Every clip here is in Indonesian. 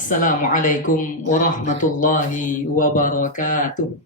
Assalamualaikum warahmatullahi wabarakatuh.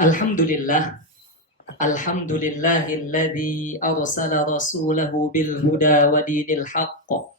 Alhamdulillah. Alhamdulillahilladzi arsala rasulahu bil huda wa dinil haqq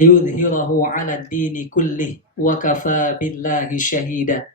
liyudhhirahu 'ala ad-dini kullih wa kafa billahi syahida.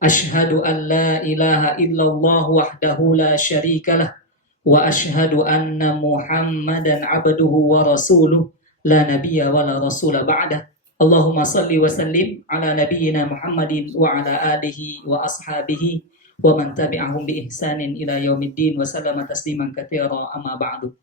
Ashhadu an la ilaha illallah wahdahu la syarika lah wa ashhadu anna Muhammadan 'abduhu wa rasuluh la nabiyya wa la rasula ba'dah. Allahumma salli wa sallim ala nabiyyina Muhammadin wa ala alihi wa ashabihi wa man tabi'ahum bi ihsanin ila yaumiddin wa sallama tasliman katsira amma ba'du.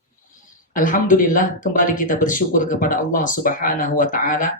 Alhamdulillah, kembali kita bersyukur kepada Allah Subhanahu wa taala.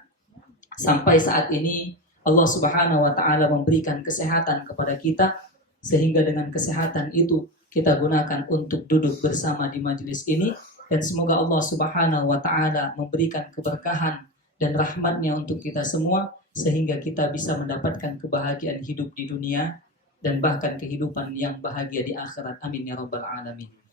Sampai saat ini Allah Subhanahu wa taala memberikan kesehatan kepada kita, sehingga dengan kesehatan itu kita gunakan untuk duduk bersama di majelis ini. Dan semoga Allah Subhanahu wa ta'ala memberikan keberkahan dan rahmatnya untuk kita semua, sehingga kita bisa mendapatkan kebahagiaan hidup di dunia dan bahkan kehidupan yang bahagia di akhirat. Amin ya rabbal alamin.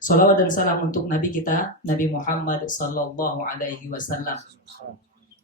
Salawat dan salam untuk Nabi kita, Nabi Muhammad sallallahu alaihi wasallam,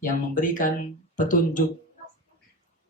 yang memberikan petunjuk,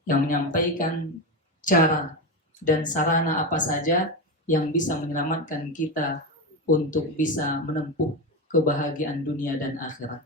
yang menyampaikan cara dan sarana apa saja yang bisa menyelamatkan kita untuk bisa menempuh kebahagiaan dunia dan akhirat.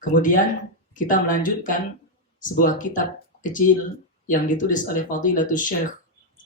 Kemudian kita melanjutkan sebuah kitab kecil yang ditulis oleh Fadilatul Syekh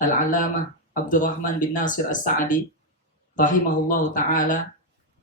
Al-Allamah Abdurrahman bin Nasir As-Sa'di rahimahullahu ta'ala,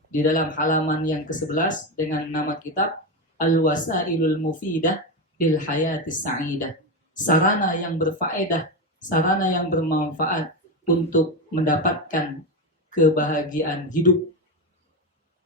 di dalam halaman yang ke-11 dengan nama kitab Al-Wasailul Mufidah lil Hayatis Sa'idah. Sarana yang berfaedah, sarana yang bermanfaat untuk mendapatkan kebahagiaan hidup,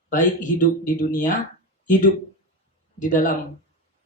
baik hidup di dunia, hidup di dalam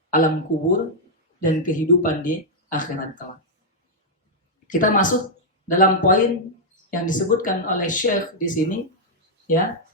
alam kubur, dan kehidupan di akhirat kelak. Kita masuk dalam poin yang disebutkan oleh Syekh di sini, ya.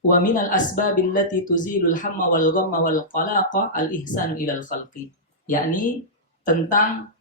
Wa minal asbabil lati tuzilul hamma wal ghamma wal qalaqa al ihsanu ilal khalqi, yakni tentang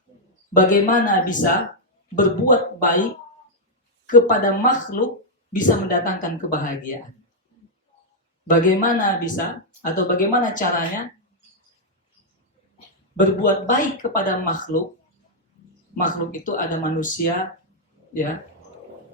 bagaimana bisa berbuat baik kepada makhluk bisa mendatangkan kebahagiaan. Bagaimana bisa atau bagaimana caranya berbuat baik kepada makhluk? Makhluk itu ada manusia, ya,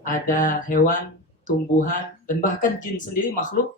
ada hewan, tumbuhan, dan bahkan jin sendiri makhluk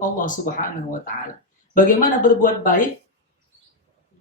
Allah Subhanahu wa taala. Bagaimana berbuat baik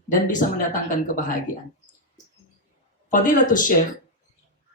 dan bisa mendatangkan kebahagiaan? Fadilatul Syekh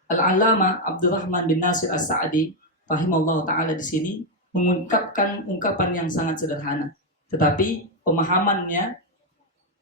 Al-Allamah Abdurrahman bin Nasir As-Sa'di rahimahullah ta'ala di sini mengungkapkan ungkapan yang sangat sederhana, tetapi pemahamannya,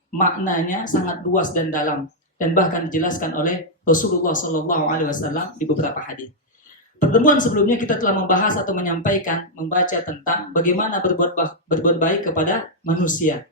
maknanya sangat luas dan dalam, dan bahkan dijelaskan oleh Rasulullah SAW di beberapa hadis. Pertemuan sebelumnya kita telah membahas atau menyampaikan, membaca tentang bagaimana berbuat baik kepada manusia.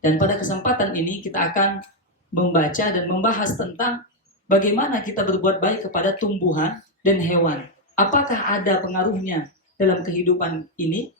Dan pada kesempatan ini kita akan membaca dan membahas tentang bagaimana kita berbuat baik kepada tumbuhan dan hewan. Apakah ada pengaruhnya dalam kehidupan ini?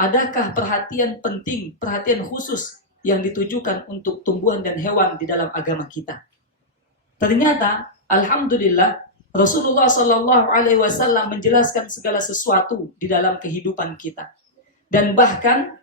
Adakah perhatian penting, perhatian khusus yang ditujukan untuk tumbuhan dan hewan di dalam agama kita? Ternyata, alhamdulillah, Rasulullah Shallallahu Alaihi Wasallam menjelaskan segala sesuatu di dalam kehidupan kita. Dan bahkan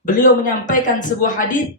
beliau menyampaikan sebuah hadis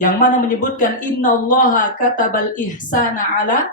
yang mana menyebutkan innallaha katabal ihsana ala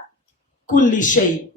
kulli syai'.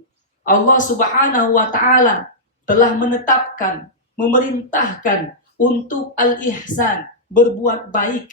Allah Subhanahu wa taala telah menetapkan, memerintahkan untuk al-ihsan, berbuat baik,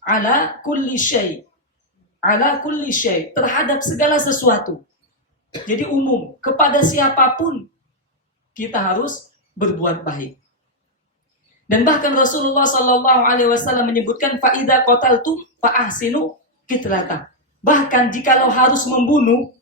ala kulli syai', ala kulli syai', terhadap segala sesuatu. Jadi umum, kepada siapapun kita harus berbuat baik. Dan bahkan Rasulullah sallallahu alaihi wasallam menyebutkan fa idza qataltum fa ahsinu qitlata. Bahkan jikalau harus membunuh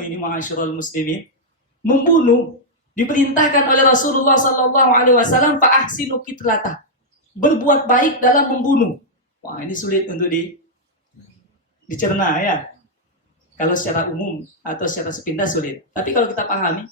ini ma'asyiral muslimin, membunuh diperintahkan oleh Rasulullah sallallahu alaihi wasallam fa ahsinu qitlata, berbuat baik dalam membunuh. Wah, ini sulit untuk dicerna, ya. Kalau secara umum atau secara sepintas sulit. Tapi kalau kita pahami,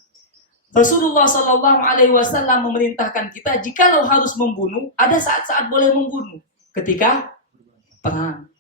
Rasulullah sallallahu alaihi wasallam memerintahkan kita jikalau harus membunuh, ada saat-saat boleh membunuh. Ketika perang.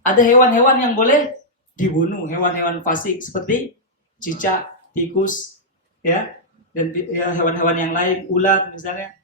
Ada hewan-hewan yang boleh dibunuh, hewan-hewan fasik seperti cicak, tikus, ya, dan ya, hewan-hewan yang lain, ular misalnya.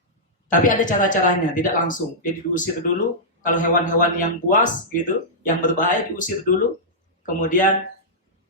Tapi ada cara-caranya, tidak langsung. Jadi diusir dulu. Kalau hewan-hewan yang buas gitu, yang berbahaya diusir dulu, kemudian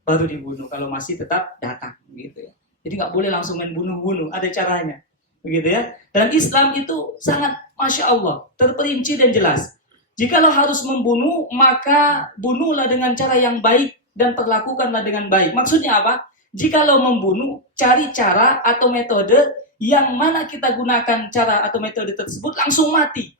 baru dibunuh. Kalau masih tetap datang gitu ya. Jadi nggak boleh langsung main bunuh-bunuh, ada caranya, begitu ya. Dalam Islam itu sangat masya Allah, terperinci dan jelas. Jikalau harus membunuh, maka bunuhlah dengan cara yang baik dan perlakukanlah dengan baik. Maksudnya apa? Jikalau membunuh, cari cara atau metode yang mana kita gunakan cara atau metode tersebut langsung mati.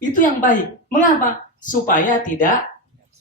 Itu yang baik. Mengapa? Supaya tidak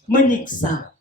menyiksa.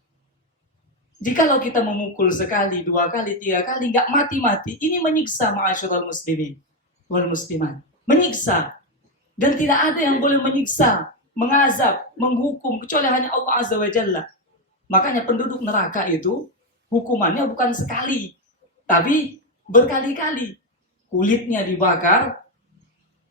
Jikalau kita memukul sekali, 2 kali, 3 kali, nggak mati-mati, ini menyiksa ma'asyiral muslimin wal muslimat. Menyiksa. Dan tidak ada yang boleh menyiksa, mengazab, menghukum, kecuali hanya Allah Azza wa Jalla. Makanya penduduk neraka itu, hukumannya bukan sekali, tapi berkali-kali. Kulitnya dibakar,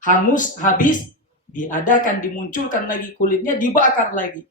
hangus, habis, diadakan, dimunculkan lagi kulitnya, dibakar lagi.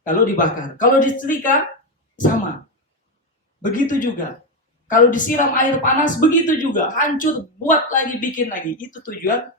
Kalau dibakar. Kalau disetrika, sama. Begitu juga. Kalau disiram air panas, begitu juga. Hancur, buat lagi, bikin lagi. Itu tujuan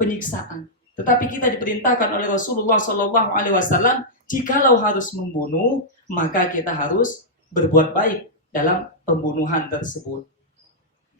penyiksaan. Tetapi kita diperintahkan oleh Rasulullah SAW, jikalau harus membunuh, maka kita harus berbuat baik dalam pembunuhan tersebut.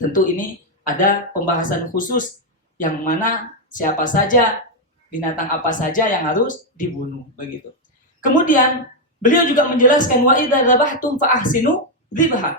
Tentu ini ada pembahasan khusus yang mana siapa saja, binatang apa saja yang harus dibunuh. Begitu. Kemudian beliau juga menjelaskan wa idza dzabhtum fa ahsinu dzibha.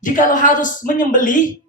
Jikalau harus menyembelih,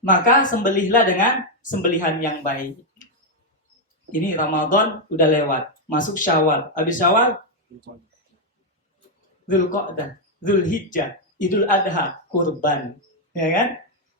maka sembelihlah dengan sembelihan yang baik. Ini Ramadan udah lewat, masuk Syawal. Habis Syawal Dzulqa'dah, Dzulhijjah, Idul Adha, kurban, ya kan?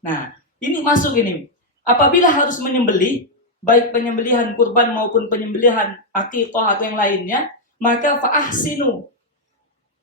Nah, ini masuk ini. Apabila harus menyembelih, baik penyembelihan kurban maupun penyembelihan akikah atau yang lainnya, maka fa ahsinu,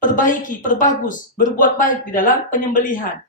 perbaiki, perbagus, berbuat baik di dalam penyembelihan.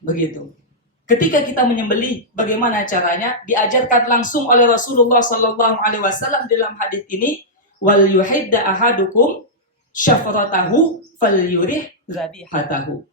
Begitu. Ketika kita menyembelih, bagaimana caranya? Diajarkan langsung oleh Rasulullah SAW dalam hadis ini, wal yuhidda ahadukum syafratahu falyurih zabihatahu.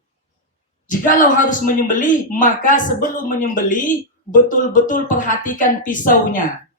Jikalau harus menyembelih, maka sebelum menyembelih betul-betul perhatikan pisaunya,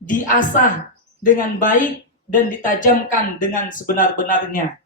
diasah dengan baik dan ditajamkan dengan sebenar-benarnya.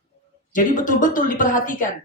Jadi betul-betul diperhatikan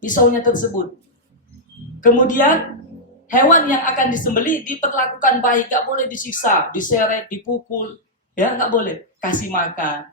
pisaunya tersebut. Kemudian hewan yang akan disembelih diperlakukan baik, gak boleh disiksa, diseret, dipukul, ya gak boleh. Kasih makan,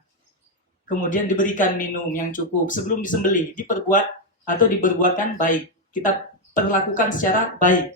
kemudian diberikan minum yang cukup sebelum disembelih, diperbuatkan baik. Kita perlakukan secara baik.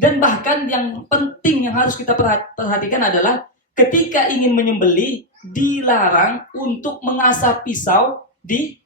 Dan bahkan yang penting yang harus kita perhatikan adalah ketika ingin menyembelih, dilarang untuk mengasah pisau di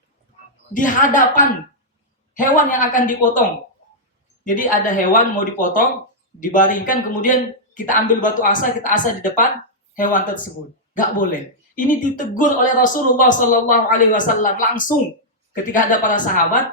hadapan hewan yang akan dipotong. Jadi ada hewan mau dipotong, dibaringkan, kemudian kita ambil batu asa, kita asah di depan hewan tersebut. Gak boleh. Ini ditegur oleh Rasulullah SAW langsung ketika ada para sahabat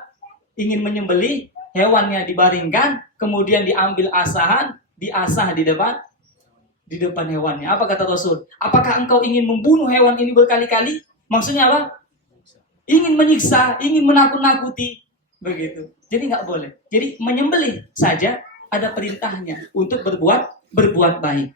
ingin menyembelih, hewannya dibaringkan, kemudian diambil asahan, diasah di depan hewannya. Apa kata Rasul? Apakah engkau ingin membunuh hewan ini berkali-kali? Maksudnya apa? Ingin menyiksa, ingin menakut-nakuti. Begitu. Jadi nggak boleh. Jadi menyembelih saja ada perintahnya untuk berbuat baik.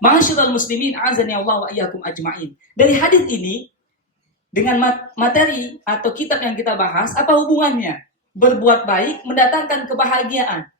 Ma'asyiral muslimin, azani Allah wa iyyakum ajma'in. Dari hadis ini dengan materi atau kitab yang kita bahas, apa hubungannya? Berbuat baik mendatangkan kebahagiaan.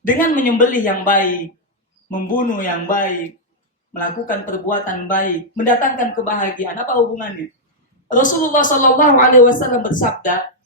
Dengan menyembelih yang baik, membunuh yang baik, melakukan perbuatan baik, mendatangkan kebahagiaan. Apa hubungannya? Rasulullah SAW bersabda,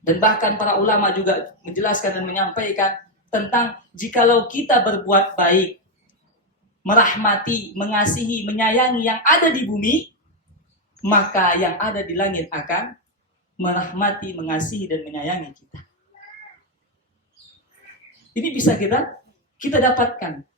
dan bahkan para ulama juga menjelaskan dan menyampaikan tentang jikalau kita berbuat baik, merahmati, mengasihi, menyayangi yang ada di bumi, maka yang ada di langit akan merahmati, mengasihi, dan menyayangi kita. Ini bisa kita dapatkan.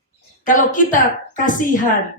Kalau kita kasihan,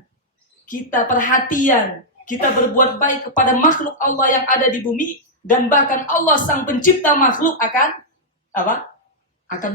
kita perhatian, kita berbuat baik kepada makhluk Allah yang ada di bumi, dan bahkan Allah sang pencipta makhluk akan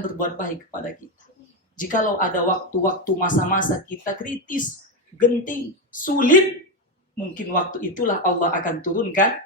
berbuat baik kepada kita. Jikalau ada waktu-waktu masa-masa kita kritis, genting, sulit, mungkin waktu itulah Allah akan turunkan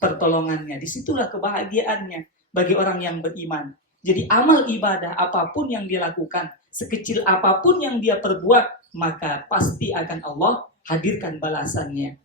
pertolongannya. Disitulah kebahagiaannya bagi orang yang beriman. Jadi amal ibadah apapun yang dia lakukan, sekecil apapun yang dia perbuat, maka pasti akan Allah hadirkan balasannya.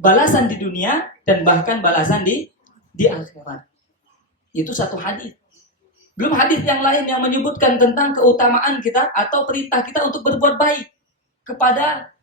Balasan di dunia dan bahkan balasan di akhirat. Itu satu hadis. Belum hadis yang lain yang menyebutkan tentang keutamaan kita atau perintah kita untuk berbuat baik kepada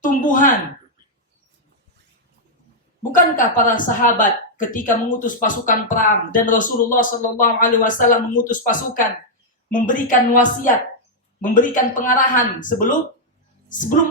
tumbuhan. Bukankah para sahabat ketika mengutus pasukan perang dan Rasulullah Shallallahu Alaihi Wasallam mengutus pasukan, memberikan wasiat, memberikan pengarahan sebelum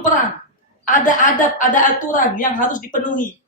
perang, ada adab, ada aturan yang harus dipenuhi.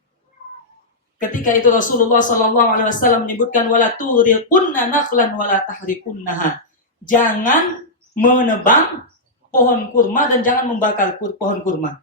Ketika itu Rasulullah Shallallahu Alaihi Wasallam menyebutkan wala turiqunna nakhlan wala tahrikunnaha. Jangan menebang pohon kurma dan jangan membakar pohon kurma.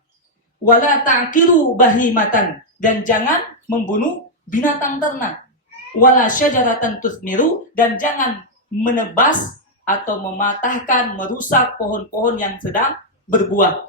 Wala ta'kiru bahimatan, dan jangan membunuh binatang ternak. Wala syajaratan tuthmiru, dan jangan menebas atau mematahkan, merusak pohon-pohon yang sedang berbuah.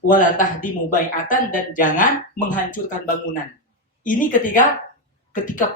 Wala tahdimu bai'atan, dan jangan menghancurkan bangunan. Ini ketika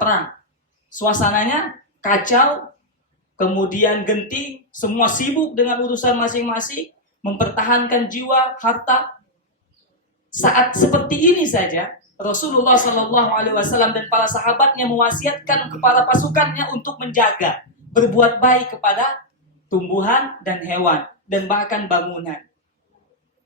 perang. Suasananya kacau, kemudian genting, semua sibuk dengan urusan masing-masing, mempertahankan jiwa, harta. Saat seperti ini saja, Rasulullah Shallallahu Alaihi Wasallam dan para sahabatnya mewasiatkan kepada pasukannya untuk menjaga, berbuat baik kepada tumbuhan dan hewan, dan bahkan bangunan.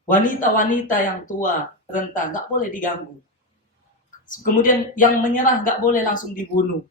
Wanita-wanita yang tua, renta, nggak boleh diganggu. Kemudian yang menyerah nggak boleh langsung dibunuh.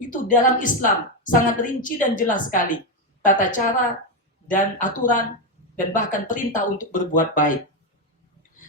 Itu dalam Islam sangat rinci dan jelas sekali tata cara dan aturan dan bahkan perintah untuk berbuat baik.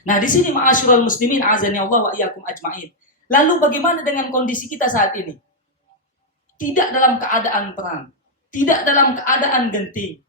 Nah, di sini ma'asyiral muslimin azani Allah wa iyyakum ajmain. Lalu bagaimana dengan kondisi kita saat ini? Tidak dalam keadaan perang, tidak dalam keadaan genting,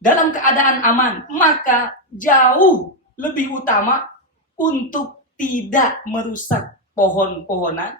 dalam keadaan aman, maka jauh lebih utama untuk tidak merusak pohon-pohonan,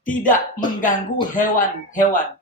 tidak mengganggu hewan-hewan.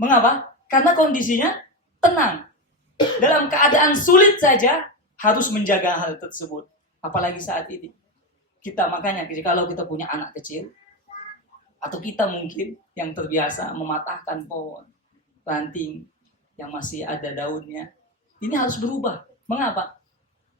Mengapa? Karena kondisinya tenang. Dalam keadaan sulit saja harus menjaga hal tersebut. Apalagi saat ini. Makanya kalau kita punya anak kecil, atau kita mungkin yang terbiasa mematahkan pohon, ranting yang masih ada daunnya, ini harus berubah. Mengapa?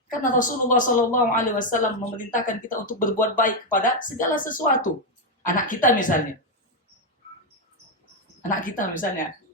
Karena Rasulullah Shallallahu Alaihi Wasallam memerintahkan kita untuk berbuat baik kepada segala sesuatu. Anak kita misalnya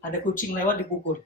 ada kucing lewat dipukul.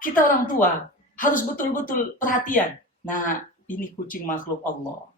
Kita orang tua harus betul-betul perhatian. Nah, ini kucing makhluk Allah.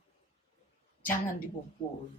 Jangan dipukul.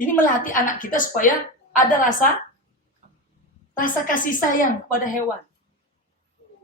Ini melatih anak kita supaya ada rasa kasih sayang kepada hewan.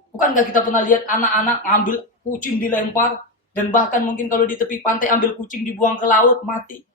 Bukankah kita pernah lihat anak-anak ambil kucing dilempar, dan bahkan mungkin kalau di tepi pantai ambil kucing dibuang ke laut, mati.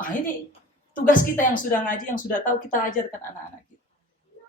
Ini tugas kita yang sudah ngaji, yang sudah tahu, kita ajarkan anak-anak kita.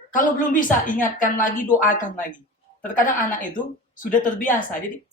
Kalau belum bisa, ingatkan lagi, doakan lagi. Terkadang anak itu sudah terbiasa, jadi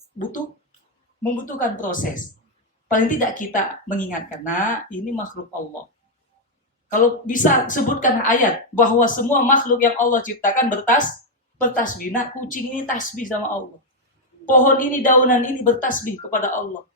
membutuhkan proses. Paling tidak kita mengingatkan, nah ini makhluk Allah. Kalau bisa sebutkan ayat bahwa semua makhluk yang Allah ciptakan bertasbih. Nah, kucing ini tasbih sama Allah. Pohon ini, daunan ini bertasbih kepada Allah.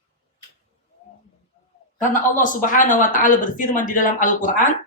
Karena Allah Subhanahu wa taala berfirman di dalam Al-Qur'an,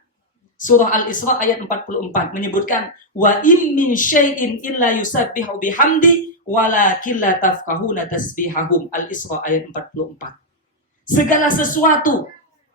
surah Al-Isra ayat 44 menyebutkan wa in min syai'in illa yusabbihu bihamdi walakin la tafqahuna tasbihahum. Al-Isra ayat 44. Segala sesuatu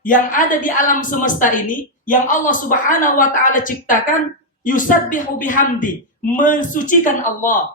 yang ada di alam semesta ini yang Allah Subhanahu wa taala ciptakan, yusabbihu bihamdi, mensucikan Allah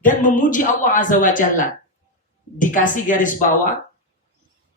dan memuji Allah Azza wa Jalla. Dikasih garis bawah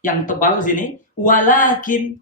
yang tebal sini, walakin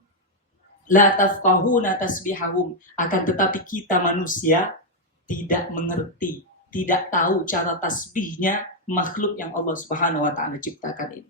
la tafqahuna tasbihahum, akan tetapi kita manusia tidak mengerti, tidak tahu cara tasbihnya makhluk yang Allah Subhanahu wa taala ciptakan ini.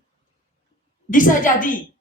Bisa jadi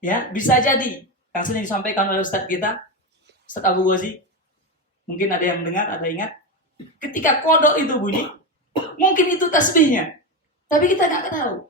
yang sering disampaikan oleh Ustaz kita, Ustaz Abu Ghazi, mungkin ada yang mendengar, ada ingat, ketika kodok itu bunyi, mungkin itu tasbihnya, tapi kita nggak tahu,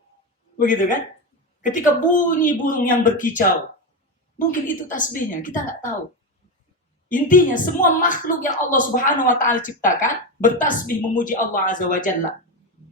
begitu kan? Ketika bunyi burung yang berkicau, mungkin itu tasbihnya, kita nggak tahu. Intinya semua makhluk yang Allah Subhanahu wa taala ciptakan bertasbih memuji Allah Azza wa Jalla.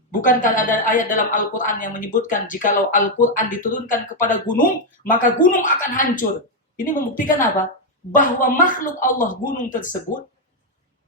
Bukankah ada ayat dalam Al-Qur'an yang menyebutkan jikalau Al-Qur'an diturunkan kepada gunung, maka gunung akan hancur. Ini membuktikan apa? Bahwa makhluk Allah gunung tersebut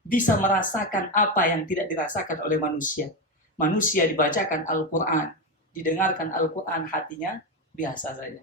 bisa merasakan apa yang tidak dirasakan oleh manusia. Manusia dibacakan Al-Quran, didengarkan Al-Quran, hatinya biasa saja.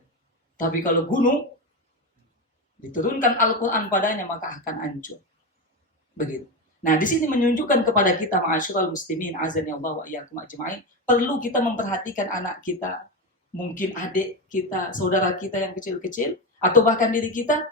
Tapi kalau gunung, diturunkan Al-Quran padanya, maka akan hancur. Begitu. Nah, di sini menunjukkan kepada kita, ma'asyiral muslimin, azani Allah wa iyyakum ajma'in, perlu kita memperhatikan anak kita, mungkin adik kita, saudara kita yang kecil-kecil, atau bahkan diri kita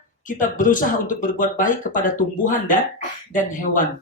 berusaha untuk berbuat baik kepada tumbuhan dan hewan.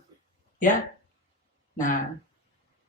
Ya. Nah,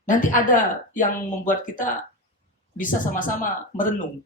nanti ada yang membuat kita bisa sama-sama merenung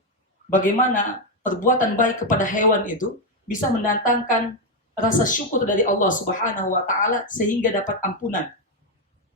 bagaimana perbuatan baik kepada hewan itu bisa mendatangkan rasa syukur dari Allah Subhanahu wa taala sehingga dapat ampunan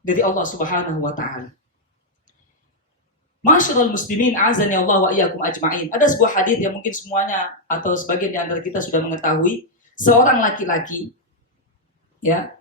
dari Allah Subhanahu wa taala. Masyarul muslimin, azani Allah wa iyyakum ajma'in. Ada sebuah hadis yang mungkin semuanya atau sebagian di antara kita sudah mengetahui. Seorang laki-laki ya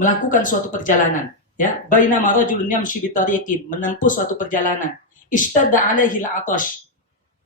melakukan suatu perjalanan, ya, bainama rajulun yamshi bi tariqin, menempuh suatu perjalanan. Ishtadda 'alaihi al-'atash.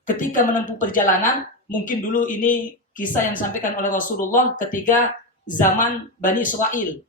Ketika menempuh perjalanan, mungkin dulu ini kisah yang disampaikan oleh Rasulullah ketika zaman Bani Israel.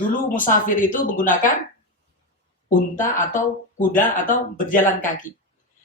Dulu musafir itu menggunakan unta atau kuda atau berjalan kaki.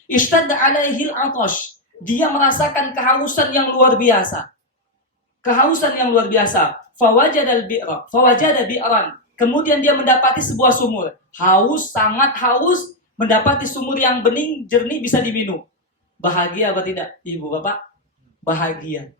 Ishtadda 'alaihi al-'atash. Dia merasakan kehausan yang luar biasa. Kehausan yang luar biasa. Fawajada bi'ran. Kemudian dia mendapati sebuah sumur. Haus, sangat haus, mendapati sumur yang bening, jernih, bisa diminum. Bahagia apa tidak, Ibu Bapak? Bahagia.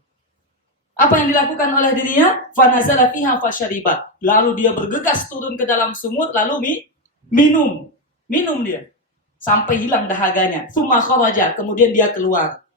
Apa yang dilakukan oleh dirinya? Fanazala fiha fasyariba. Lalu dia bergegas turun ke dalam sumur, lalu minum dia sampai hilang dahaganya. Tsumma kharaja, kemudian dia keluar.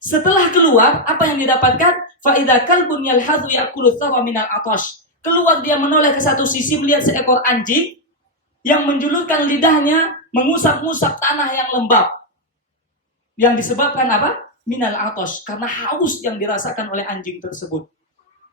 Setelah keluar, apa yang didapatkan? Fa idza kalbun yalhadhu ya'kulu thawa minal 'atash. Keluar dia menoleh ke satu sisi, melihat seekor anjing yang menjulurkan lidahnya mengusap-ngusap tanah yang lembab. Yang disebabkan apa? Minal 'atash, karena haus yang dirasakan oleh anjing tersebut.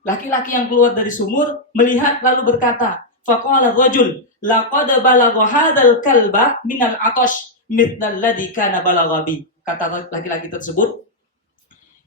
Laki-laki yang keluar dari sumur melihat lalu berkata, faqala rajul laqad balagha hadzal kalba minal 'atash mithla alladhi kana balagha bi. Kata laki-laki tersebut,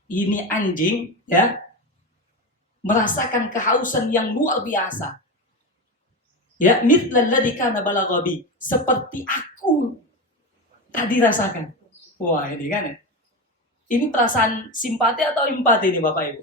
ini anjing ya merasakan kehausan yang luar biasa. Ya, mithla alladhi kana balagha bi, seperti aku tadi rasakan. Wah, ini kan ya. Ini perasaan simpati atau empati nih Bapak Ibu?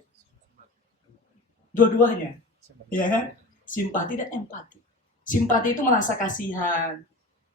Dua-duanya. Ya kan? Simpati dan empati. Simpati itu merasa kasihan.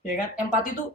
Ya kan? Empati itu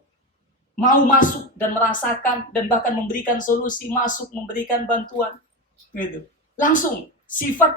mau masuk dan merasakan dan bahkan memberikan solusi, masuk memberikan bantuan. Gitu. Langsung sifat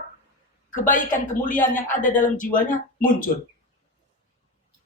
kebaikan, kemuliaan yang ada dalam jiwanya muncul.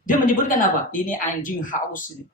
Dia menyebutkan apa? Ini anjing haus ini.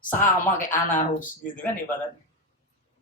Sama kayak anak haus gitu kan ibaratnya.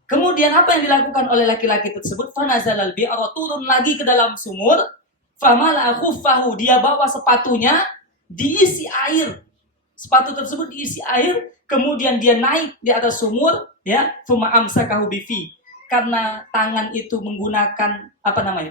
Kemudian apa yang dilakukan oleh laki-laki tersebut? Fanazalal bi'ra, turun lagi ke dalam sumur. Famala khuffahu, dia bawa sepatunya diisi air. Sepatu tersebut diisi air, kemudian dia naik di atas sumur, ya, thumma amsakahu bifi. Karena tangan itu menggunakan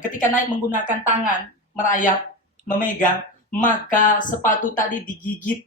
ketika naik menggunakan tangan, merayap, memegang, maka sepatu tadi digigit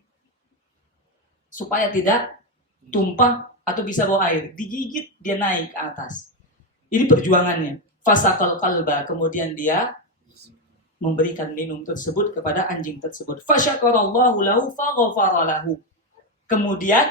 supaya tidak tumpah atau bisa bawa air, digigit, dia naik ke atas. Ini perjuangannya. Fasaqal qalba, kemudian dia memberikan minum tersebut kepada anjing tersebut. Fasyakarallahu lahu faghfara lahu. Kemudian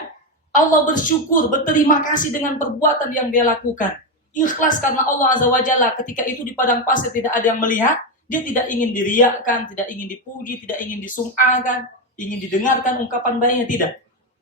Allah bersyukur, berterima kasih dengan perbuatan yang dia lakukan. Ikhlas karena Allah Azza wa Jalla. Ketika itu di padang pasir tidak ada yang melihat, dia tidak ingin diriakkan, tidak ingin dipuji, tidak ingin disum'akan, ingin didengarkan ungkapan baiknya, tidak.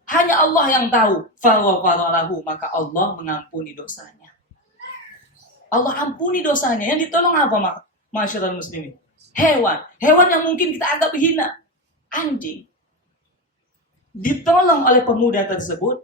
Hanya Allah yang tahu. Faghfara lahu, maka Allah mengampuni dosanya. Allah ampuni dosanya. Yang ditolong apa, masyarakat muslimin? Hewan yang mungkin kita anggap hina. Anjing. Ditolong oleh pemuda tersebut,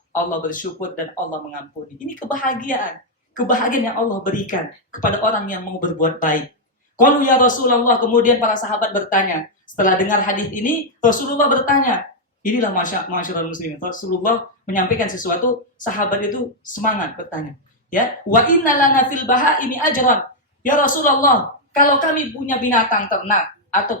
Allah bersyukur dan Allah mengampuni. Ini kebahagiaan. Kebahagiaan yang Allah berikan kepada orang yang mau berbuat baik. Qalu ya Rasulullah, kemudian para sahabat bertanya. Setelah dengar hadis ini, Rasulullah bertanya. Inilah masyarakat muslimin. Rasulullah menyampaikan sesuatu, sahabat itu semangat bertanya. Ya, wa inna lana fil bahaimi ajran. Ya Rasulullah, kalau kami punya binatang ternak atau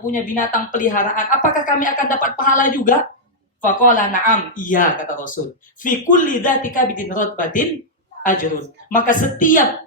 punya binatang peliharaan, apakah kami akan dapat pahala juga? Faqala na'am, iya kata Rasul. Fi kulli dzati kabidin ratbatin ajrun. Maka setiap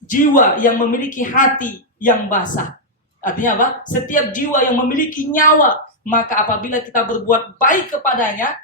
jiwa yang memiliki hati yang basah, Artinya apa? Setiap jiwa yang memiliki nyawa, maka apabila kita berbuat baik kepadanya,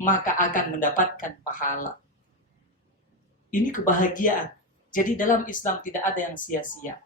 maka akan mendapatkan pahala. Ini kebahagiaan. Jadi dalam Islam tidak ada yang sia-sia.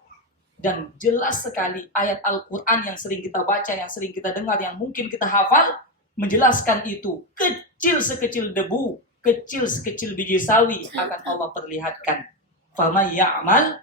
Dan jelas sekali ayat Al-Quran yang sering kita baca, yang sering kita dengar, yang mungkin kita hafal, menjelaskan itu. Kecil sekecil debu, kecil sekecil biji sawi akan Allah perlihatkan. Faman ya'mal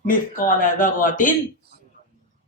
mithqala dzarratin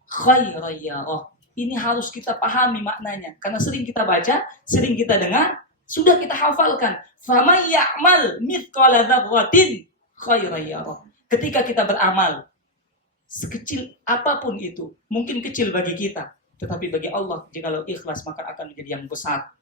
khairan yarah. Ini harus kita pahami maknanya. Karena sering kita baca, sering kita dengar, sudah kita hafalkan. Faman ya'mal mithqala dzarratin khairan yarah. Ketika kita beramal, sekecil apapun itu, mungkin kecil bagi kita, tetapi bagi Allah, jikalau ikhlas, maka akan menjadi yang besar.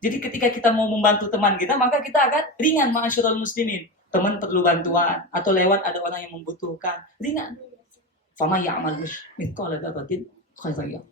Jadi ketika kita mau membantu teman kita, maka kita akan ringan, ma'asyiral muslimin. Teman perlu bantuan, atau lewat ada orang yang membutuhkan, ringan. Fama ya'mal mithqala dzarratin khairan yarah.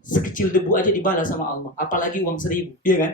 Sekecil debu aja dibalas sama Allah, apalagi uang 1.000, iya kan?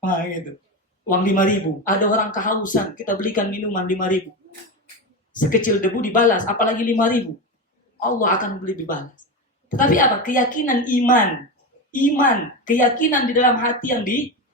Wah, gitu. Uang 5.000, ada orang kehausan, kita belikan minuman 5.000. Sekecil debu dibalas, apalagi 5.000. Allah akan lebih dibalas. Tetapi apa? Keyakinan iman. Iman, keyakinan di dalam hati yang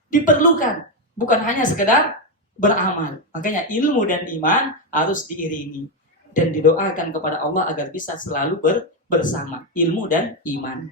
diperlukan. Bukan hanya sekedar beramal. Makanya ilmu dan iman harus diiringi. Dan didoakan kepada Allah agar bisa selalu bersama. Ilmu dan iman.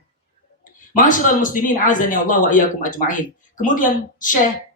Ma'asyiral muslimin, azani Allah wa iyyakum ajma'in. Kemudian Syekh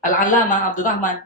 Al-Allamah Abdurrahman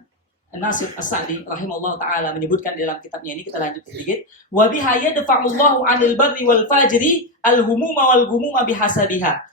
Nasir As-Sa'di rahimahullah ta'ala menyebutkan di dalam kitabnya ini, kita lanjut sedikit. Wa biha yadfa'ullahu 'anil barri wal fajri al-humuma wal gumuma bihasabiha.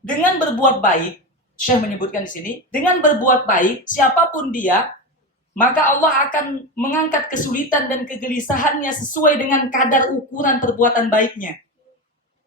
Dengan berbuat baik, Syekh menyebutkan di sini, dengan berbuat baik siapapun dia, maka Allah akan mengangkat kesulitan dan kegelisahannya sesuai dengan kadar ukuran perbuatan baiknya.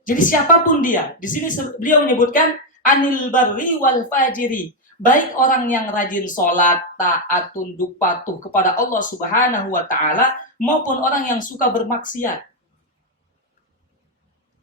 Jadi siapapun dia, di sini beliau menyebutkan anil barri wal fajri. Baik orang yang rajin sholat, taat, tunduk patuh kepada Allah Subhanahu wa ta'ala, maupun orang yang suka bermaksiat,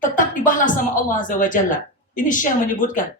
tetap dibalas sama Allah Azza wa Jalla. Ini Syekh menyebutkan.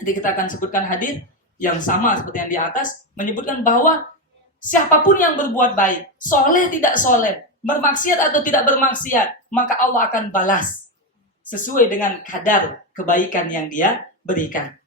Nanti kita akan sebutkan hadis yang sama seperti yang di atas, menyebutkan bahwa siapapun yang berbuat baik, soleh tidak soleh, bermaksiat atau tidak bermaksiat, maka Allah akan balas sesuai dengan kadar kebaikan yang dia berikan.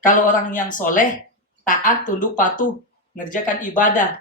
Kalau orang yang soleh, taat, tunduk, patuh, mengerjakan ibadah,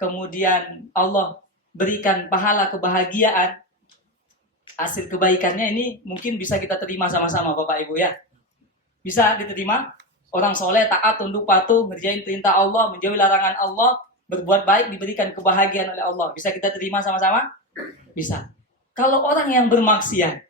kemudian Allah berikan pahala kebahagiaan, hasil kebaikannya ini mungkin bisa kita terima sama-sama Bapak Ibu ya. Bisa diterima? Orang soleh, taat, tunduk, patuh, ngerjain perintah Allah, menjauhi larangan Allah, berbuat baik, diberikan kebahagiaan oleh Allah. Bisa kita terima sama-sama? Bisa. Kalau orang yang bermaksiat,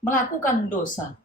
melakukan dosa,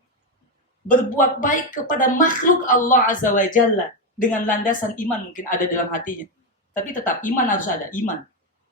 berbuat baik kepada makhluk Allah Azza wa Jalla dengan landasan iman mungkin ada dalam hatinya. Tapi tetap iman harus ada, iman.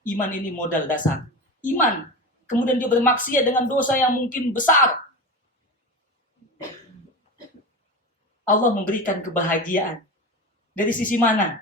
Iman ini modal dasar. Iman. Kemudian dia bermaksiat dengan dosa yang mungkin besar. Allah memberikan kebahagiaan. Dari sisi mana?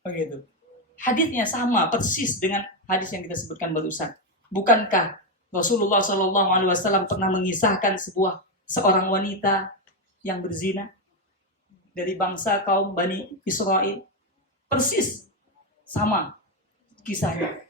Begitu. Hadisnya sama persis dengan hadis yang kita sebutkan barusan. Bukankah Rasulullah SAW pernah mengisahkan seorang wanita yang berzina dari bangsa kaum Bani Israel? Persis sama kisahnya.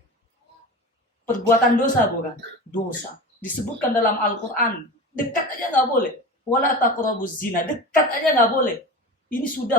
Perbuatan dosa bukan? Dosa. Disebutkan dalam Al-Quran. Dekat aja nggak boleh. Wala taqrabuz zina. Dekat aja nggak boleh. Ini sudah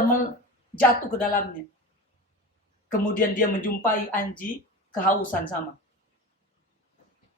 jatuh ke dalamnya. Kemudian dia menjumpai anjing, kehausan sama.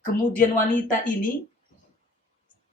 Kemudian wanita ini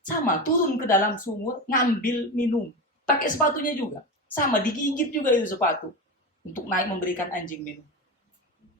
sama, turun ke dalam sumur, ngambil minum. Pakai sepatunya juga. Sama, digigit juga itu sepatu. Untuk naik memberikan anjing minum.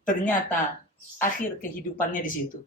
Ternyata, akhir kehidupannya di situ.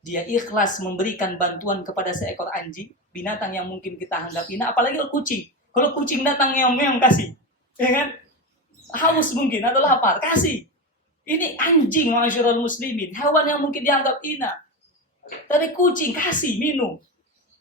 Dia ikhlas memberikan bantuan kepada seekor anjing, binatang yang mungkin kita anggap hina, apalagi kucing. Kalau kucing datang ngeong-ngeong, kasih. Ya kan? Haus mungkin, atau lapar, kasih. Ini anjing, ma'asyiral muslimin. Hewan yang mungkin dianggap hina. Tapi kucing kasih minum,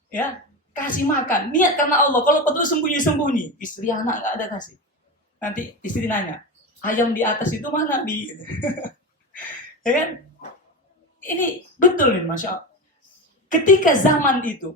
ya kasih makan, niat karena Allah. Kalau perlu sembunyi-sembunyi, istri anak nggak ada kasih. Nanti istri nanya, ayam di atas itu mana bi? Ya kan? Ini betul nih, masya Allah. Ketika zaman itu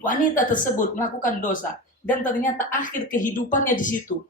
wanita tersebut melakukan dosa dan ternyata akhir kehidupannya di situ,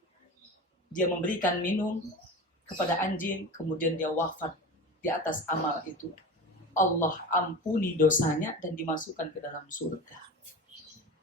dia memberikan minum kepada anjing, kemudian dia wafat di atas amal itu, Allah ampuni dosanya dan dimasukkan ke dalam surga.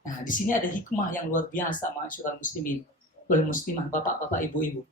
Nah, di sini ada hikmah yang luar biasa, ma'asyiral muslimin wal muslimah, bapak-bapak, ibu-ibu.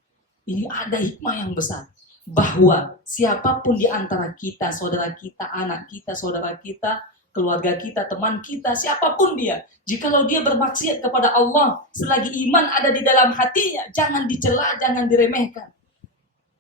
Ini ada hikmah yang besar, bahwa siapapun di antara kita, saudara kita, anak kita, saudara kita, keluarga kita, teman kita, siapapun dia, jikalau dia bermaksiat kepada Allah, selagi iman ada di dalam hatinya, jangan dicela, jangan diremehkan.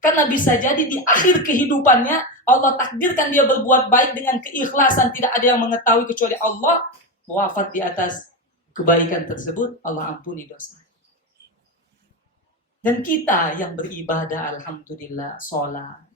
Karena bisa jadi di akhir kehidupannya, Allah takdirkan dia berbuat baik dengan keikhlasan, tidak ada yang mengetahui kecuali Allah, wafat di atas kebaikan tersebut, Allah ampuni dosa. Dan kita yang beribadah, alhamdulillah, sholat,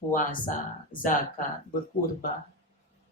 puasa, zakat, berkurban,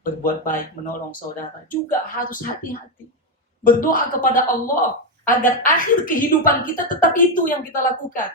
berbuat baik, menolong saudara, juga harus hati-hati. Berdoa kepada Allah agar akhir kehidupan kita tetap itu yang kita lakukan.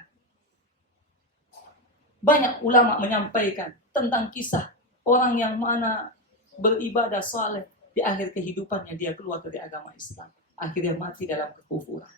Banyak ulama menyampaikan tentang kisah orang yang mana beribadah saleh, di akhir kehidupannya dia keluar dari agama Islam, akhirnya mati dalam kekufuran.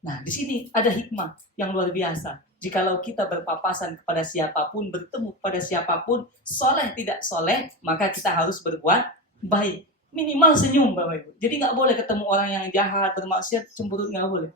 Nah, di sini ada hikmah yang luar biasa. Jikalau kita berpapasan kepada siapapun, bertemu kepada siapapun, soleh tidak soleh, maka kita harus berbuat baik. Minimal senyum, Bapak Ibu. Jadi nggak boleh ketemu orang yang jahat, bermaksiat, cemberut, nggak boleh.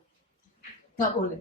Nggak boleh.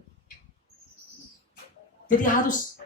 Jadi harus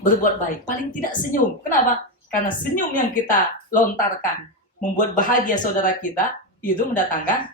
berbuat baik. Paling tidak senyum. Kenapa? Karena senyum yang kita lontarkan membuat bahagia saudara kita, itu mendatangkan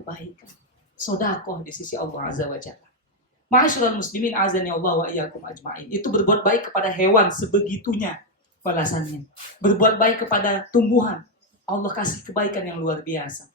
kebaikan. Sedekah di sisi Allah Azza wa Jalla. Ma'asyiral muslimin azani Allah wa iyyakum ajma'in. Itu berbuat baik kepada hewan sebegitunya balasannya. Berbuat baik kepada tumbuhan, Allah kasih kebaikan yang luar biasa.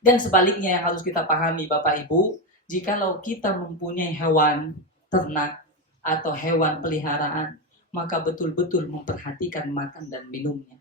Dan sebaliknya yang harus kita pahami Bapak Ibu, jikalau kita mempunyai hewan ternak atau hewan peliharaan, maka betul-betul memperhatikan makan dan minumnya.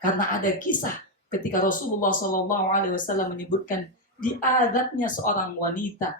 Karena ada kisah ketika Rasulullah SAW menyebutkan diadabnya seorang wanita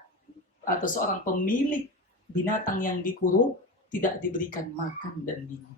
atau seorang pemilik binatang yang dikurung tidak diberikan makan dan minum.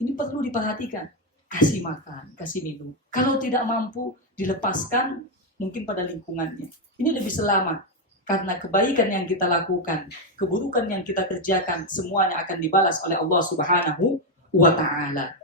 Ini perlu diperhatikan. Kasih makan, kasih minum. Kalau tidak mampu, dilepaskan mungkin pada lingkungannya. Ini lebih selamat. Karena kebaikan yang kita lakukan, keburukan yang kita kerjakan, semuanya akan dibalas oleh Allah Subhanahu wa Ta'ala.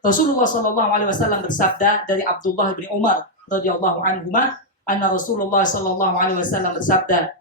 Rasulullah SAW bersabda dari Abdullah bin Umar radhiyallahu anhuma, anna Rasulullah sallallahu alaihi wasallam bersabda,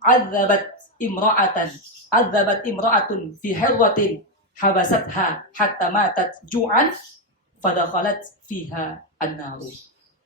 adzabat imra'atun fi hirwatin habasatha hatta matat ju'an fadakhalat fiha an-nar.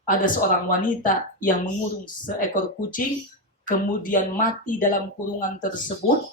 Ada seorang wanita yang mengurung seekor kucing, kemudian mati dalam kurungan tersebut.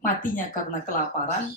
Matinya karena kelaparan,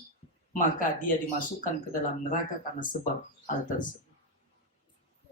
maka dia dimasukkan ke dalam neraka karena sebab hal tersebut.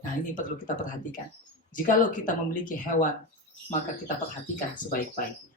Nah, ini perlu kita perhatikan. Jikalau kita memiliki hewan, maka kita perhatikan sebaik-baiknya.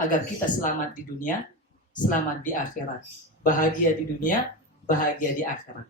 Agar kita selamat di dunia, selamat di akhirat. Bahagia di dunia, bahagia di akhirat.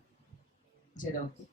Masih ada waktu?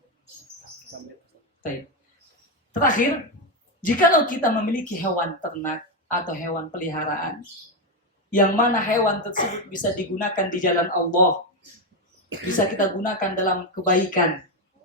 Baik. Terakhir, jikalau kita memiliki hewan ternak atau hewan peliharaan, yang mana hewan tersebut bisa digunakan di jalan Allah, bisa kita gunakan dalam kebaikan,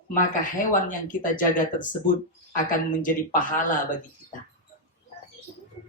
maka hewan yang kita jaga tersebut akan menjadi pahala bagi kita.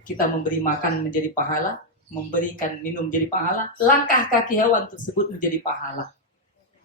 Kita memberi makan menjadi pahala, memberikan minum menjadi pahala, langkah kaki hewan tersebut menjadi pahala.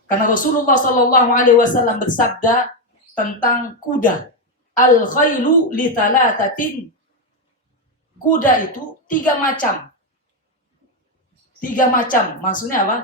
Karena Rasulullah SAW bersabda tentang kuda, al-khailu li thalathatin. Kuda itu 3 macam. 3 macam, maksudnya apa?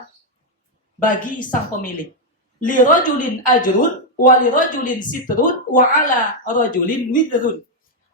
Bagi sang pemilik. Li rajulin ajrun wa li rajulin sitrun wa ala rajulin widrun.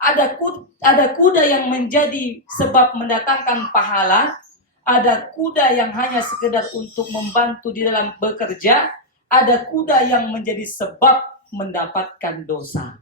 Ada kuda yang menjadi sebab mendatangkan pahala, ada kuda yang hanya sekedar untuk membantu di dalam bekerja, ada kuda yang menjadi sebab mendapatkan dosa.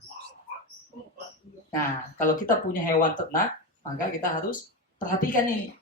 Nah, kalau kita punya hewan ternak, maka kita harus perhatikan ini.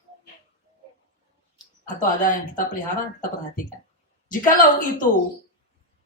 Atau ada yang kita pelihara, kita perhatikan. Jikalau itu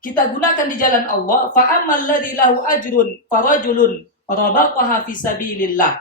kita gunakan di jalan Allah, fa'amal ladzi lahu ajrun farajulun rabaqaha fi sabilillah.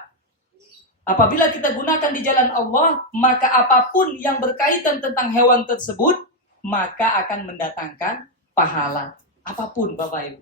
Apabila kita gunakan di jalan Allah, maka apapun yang berkaitan tentang hewan tersebut, maka akan mendatangkan pahala. Apapun Bapak Ibu.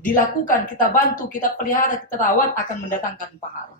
Dilakukan, kita bantu, kita pelihara, kita rawat, akan mendatangkan pahala.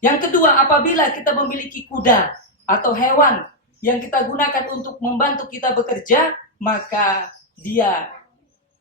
Yang kedua, apabila kita memiliki kuda atau hewan yang kita gunakan untuk membantu kita bekerja, maka dia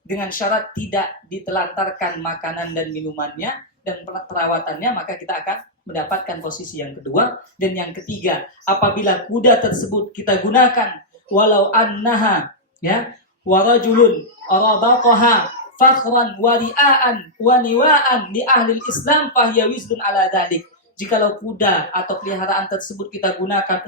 dengan syarat tidak ditelantarkan makanan dan minumannya dan perawatannya, maka kita akan mendapatkan posisi yang kedua. Dan yang ketiga, apabila kuda tersebut kita gunakan walau annaha ya warajulun arabaqaha fakhran wari'aan wa niwa'an li ahli Islam fahiya wizrun ala dzalik. Jikalau kuda atau peliharaan tersebut kita gunakan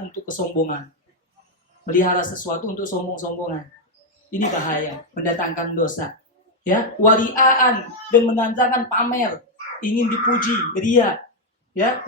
untuk kesombongan, melihara sesuatu untuk sombong-sombongan, ini bahaya, mendatangkan dosa. Ya, wari'aan, dan mendatangkan pamer, ingin dipuji, ria. Ya,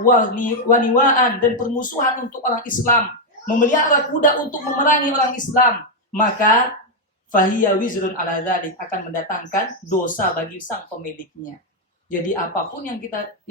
waniwaan, dan permusuhan untuk orang Islam, memelihara kuda untuk memerangi orang Islam, maka fahiya wizrun ala dzalik, akan mendatangkan dosa bagi sang pemiliknya. Jadi apapun yang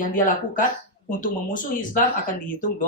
dia lakukan untuk memusuhi Islam akan dihitung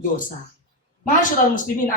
dosa. Ma'asyiral muslimin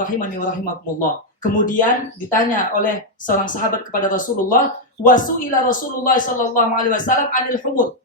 rahimani wa rahimakumullah. Kemudian ditanya oleh seorang sahabat kepada Rasulullah, wasu'ila Rasulullah sallallahu alaihi wasallam anil humur.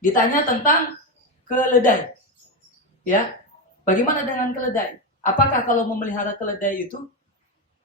Ditanya tentang keledai. Ya. Bagaimana dengan keledai? Apakah kalau memelihara keledai itu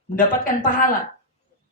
mendapatkan pahala?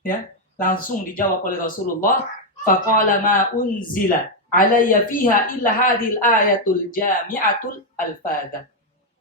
Ya. Langsung dijawab oleh Rasulullah, faqala ma unzila alayya fiha illa hadhil ayatul jami'atul alfadah.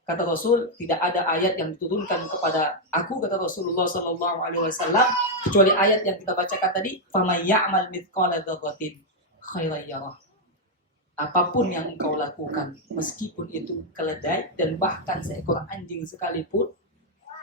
Kata Rasul, tidak ada ayat yang diturunkan kepada aku, kata Rasulullah sallallahu alaihi wasallam, kecuali ayat yang kita bacakan tadi, faman ya'mal mithqala dzarratin khairan yarah. Apapun yang engkau lakukan, meskipun itu keledai dan bahkan seekor anjing sekalipun,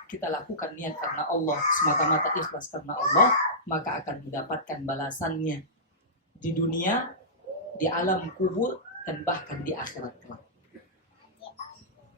kita lakukan niat karena Allah, semata-mata ikhlas karena Allah, maka akan mendapatkan balasannya di dunia, di alam kubur, dan bahkan di akhirat kelak.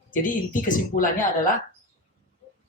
Jadi inti kesimpulannya adalah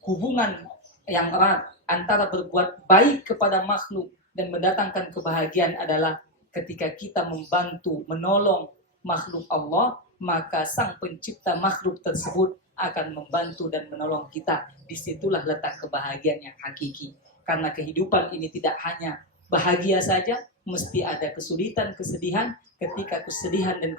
hubungan yang erat antara berbuat baik kepada makhluk dan mendatangkan kebahagiaan adalah ketika kita membantu, menolong makhluk Allah, maka sang pencipta makhluk tersebut akan membantu dan menolong kita. Disitulah letak kebahagiaan yang hakiki. Karena kehidupan ini tidak hanya bahagia saja, mesti ada kesulitan, kesedihan. Ketika kesedihan dan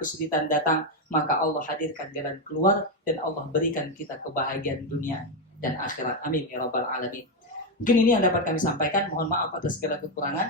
kesulitan datang, maka Allah hadirkan jalan keluar dan Allah berikan kita kebahagiaan dunia dan akhirat. Amin ya rabbal alamin. Mungkin ini yang dapat kami sampaikan. Mohon maaf atas segala kekurangan,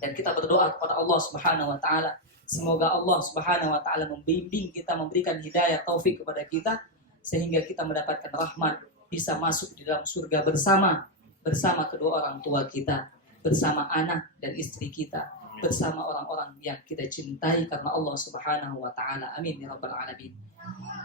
dan kita berdoa kepada Allah Subhanahu wa taala, semoga Allah Subhanahu wa taala membimbing kita, memberikan hidayah taufik kepada kita sehingga kita mendapatkan rahmat, bisa masuk di dalam surga bersama kedua orang tua kita, bersama anak dan istri kita, bersama orang-orang yang kita cintai karena Allah Subhanahu wa taala. Amin ya rabbal alamin.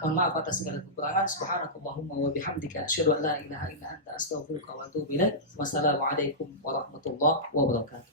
Mohon maaf atas segala kekurangan. Subhanakallahumma wa bihamdika asyhadu an la ilaha illa anta astaghfiruka wa atubu ilaik. Wassalamualaikum warahmatullahi wabarakatuh.